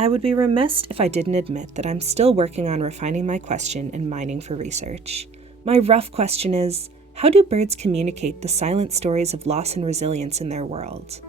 I would be remiss if I didn't admit that I'm still working on refining my question and mining for research. My rough question is, how do birds communicate the silent stories of loss and resilience in their world?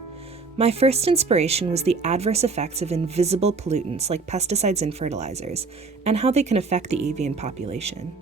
My first inspiration was the adverse effects of invisible pollutants like pesticides and fertilizers, and how they can affect the avian population.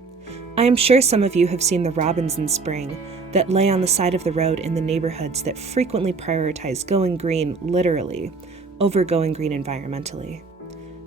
I am sure some of you have seen the robins in spring that lay on the side of the road in the neighborhoods that frequently prioritize going green, literally, over going green environmentally.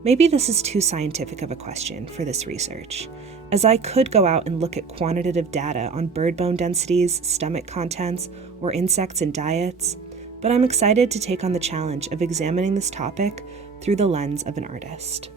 Maybe this is too scientific of a question for this research, as I could go out and look at quantitative data on bird bone densities, stomach contents, or insects and diets, but I'm excited to take on the challenge of examining this topic through the lens of an artist.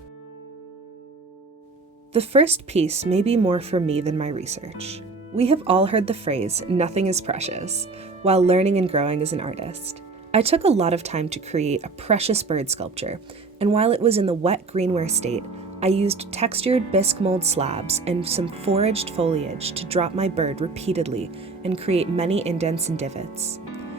The first piece may be more for me than my research. We have all heard the phrase, "nothing is precious," while learning and growing as an artist. I took a lot of time to create a precious bird sculpture, and while it was in the wet greenware state, I used textured bisque mold slabs and some foraged foliage to drop my bird repeatedly and create many indents and divots.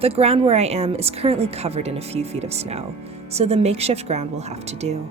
The ground where I am is currently covered in a few feet of snow, so the makeshift ground will have to do.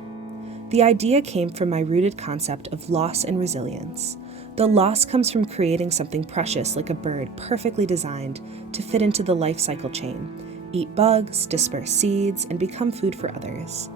The idea came from my rooted concept of loss and resilience. The loss comes from creating something precious like a bird perfectly designed to fit into the life cycle chain, eat bugs, disperse seeds, and become food for others.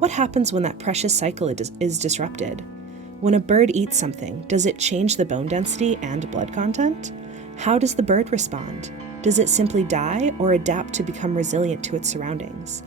What happens when that precious cycle is disrupted? When a bird eats something, does it change the bone density and blood content? How does the bird respond? Does it simply die or adapt to become resilient to its surroundings?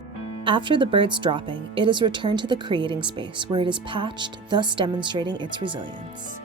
After the bird's dropping, it is returned to the creating space where it is patched, thus demonstrating its resilience.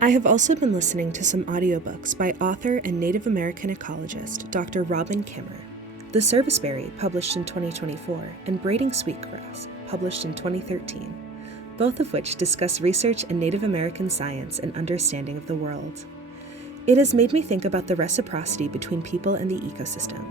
I have also been listening to some audiobooks by author and Native American ecologist Dr. Robin Kimmer. The Serviceberry, published in 2024, and Braiding Sweetgrass, published in 2013, both of which discuss research in Native American science and understanding of the world. It has made me think about the reciprocity between people and the ecosystem.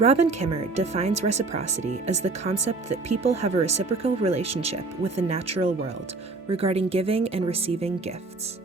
Robin Kimmer defines reciprocity as the concept that people have a reciprocal relationship with the natural world regarding giving and receiving gifts.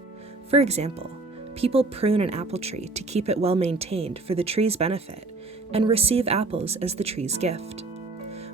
For example, people prune an apple tree to keep it well maintained for the tree's benefit and receive apples as the tree's gift.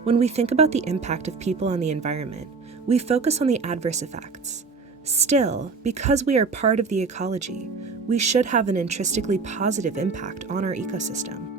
When we think about the impact of people on the environment, we focus on the adverse effects. Still, because we are part of the ecology, we should have an intrinsically positive impact on our ecosystem.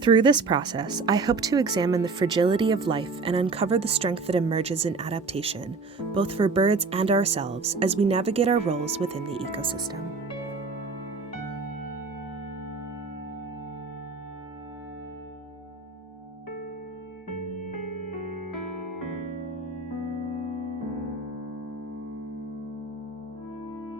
Through this process, I hope to examine the fragility of life and uncover the strength that emerges in adaptation, both for birds and ourselves, as we navigate our roles within the ecosystem.